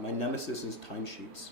My nemesis is timesheets.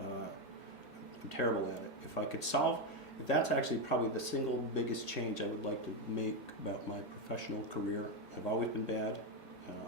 I'm terrible at it. If that's actually probably the single biggest change I would like to make about my professional career. I've always been bad.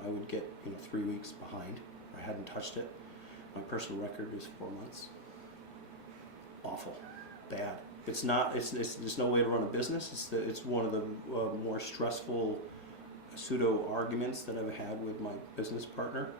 I would get 3 weeks behind. I hadn't touched it. My personal record is 4 months. Awful, bad. It's not. There's no way to run a business. It's one of the more stressful pseudo arguments that I've had with my business partner,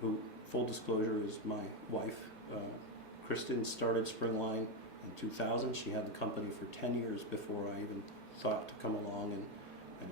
who, full disclosure, is my wife. Kristen started Springline in 2000. She had the company for 10 years before I even thought to come along and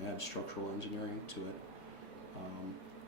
add structural engineering to it.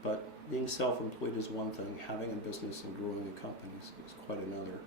But being self-employed is one thing. Having a business and growing a company is quite another.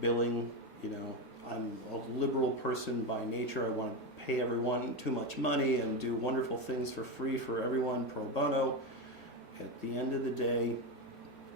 Billing, I'm a liberal person by nature. I want to pay everyone too much money and do wonderful things for free for everyone, pro bono. At the end of the day,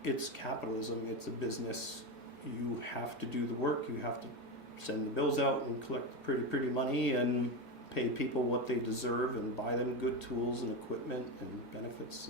it's capitalism. It's a business. You have to do the work. You have to send the bills out and collect the pretty money and pay people what they deserve and buy them good tools and equipment and benefits.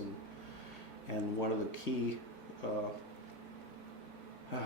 And one of the key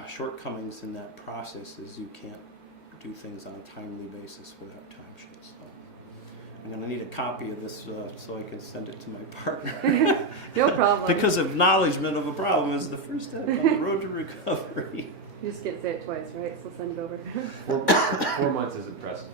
shortcomings in that process is you can't do things on a timely basis without timesheets. So I'm going to need a copy of this so I can send it to my partner. No problem. Because acknowledgement of a problem is the first step on the road to recovery. You just can't say it twice, right? So send it over. 4 months is impressive.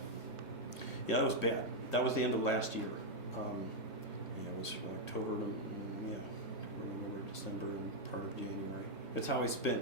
Yeah, that was bad. That was the end of last year. It was October, November, December, and part of January. That's how I spent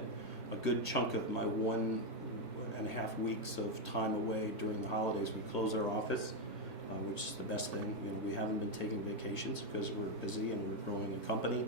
a good chunk of my 1.5 weeks of time away during the holidays. We closed our office, which is the best thing. We haven't been taking vacations because we're busy and we're growing a company.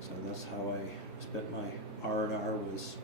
So that's how I spent my R&R was,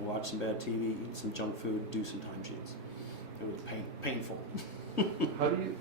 watch some bad TV, eat some junk food, do some timesheets. It was painful. How do you...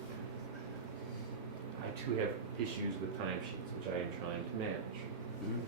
I too have issues with timesheets, which I am trying to manage. Mm-hmm.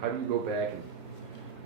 How do you go back and...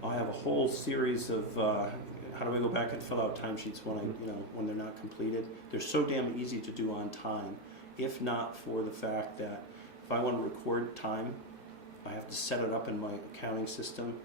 I have a whole series of how do I go back and fill out timesheets when they're not completed. They're so damn easy to do on time, if not for the fact that if I want to record time, I have to set it up in my accounting system,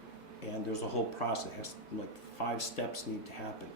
and there's a whole process. Like 5 steps need to happen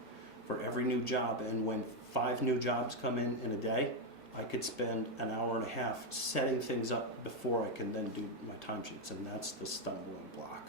for every new job, and when 5 new jobs come in a day, I could spend an hour and a half setting things up before I can then do my timesheets, and that's the stumbling block.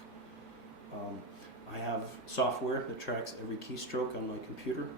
I have software that tracks every keystroke on my computer.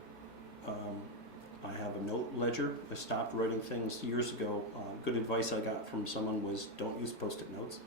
I have a note ledger. I stopped writing things years ago. Good advice I got from someone was don't use Post-it notes.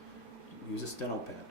Use a steno pad.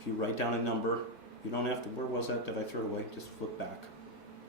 If you write down a number, you don't have to, where was that? Did I throw it away? Just flip back.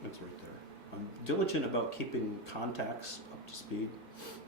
It's right there. I'm diligent about keeping contacts up to speed.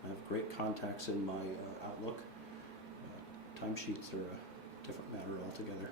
I have great contacts in my Outlook. Timesheets are a different matter altogether.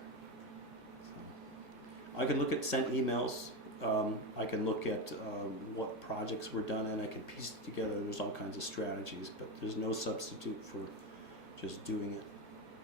I can look at sent emails. I can look at what projects were done, and I can piece it together. There's all kinds of strategies, but there's no substitute for just doing it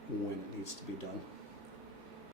when it needs to be done.